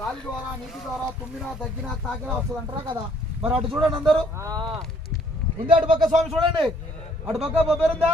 గాలి ద్వారా నీటి ద్వారా తుమ్మినా తగ్గినా తాకినా వస్తుంది అంటారా కదా. మరి అటు చూడండి అందరూ, ఉంది అటుపక్క స్వామి చూడండి, అటుపక్క బొబ్బేరుందా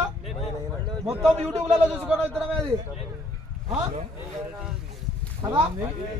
మొత్తం యూట్యూబ్లలో చూసుకొని విత్తనమే అది కదా.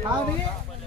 కానీ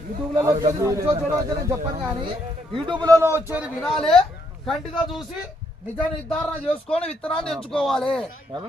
యూట్యూబ్లలో వచ్చేది మంచిగా చూడవచ్చు నేను చెప్పాను, కానీ యూట్యూబ్లలో వచ్చేది వినాలే, కంటితో చూసి నిజ నిర్ధారణ చేసుకొని విత్తనాన్ని ఎంచుకోవాలి.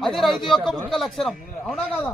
అది రైతు యొక్క ముఖ్య లక్షణం, అవునా కదా.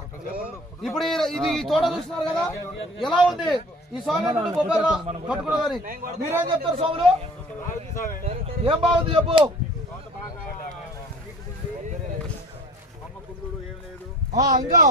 ఇప్పుడు ఇది ఈ తోట చూస్తున్నారు కదా, ఎలా ఉంది ఈ స్వామి బొబ్బర్లో పట్టుకున్నదని మీరేం చెప్తారు స్వాములు? ఏం బాగుంది చెప్పు. ఇంకా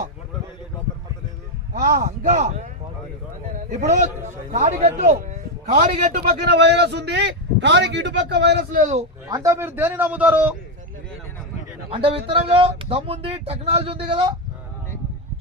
ఇంకా ఇప్పుడు కాడిగట్టు పక్కన వైరస్ ఉంది, కాడికి ఇటుపక్క వైరస్ లేదు అంటే మీరు దేని నమ్ముతారు? అంటే విత్తనంలో దమ్ముంది, టెక్నాలజీ ఉంది కదా.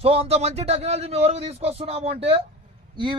సో అంత మంచి టెక్నాలజీ మీ వరకు తీసుకొస్తున్నాము అంటే ఈ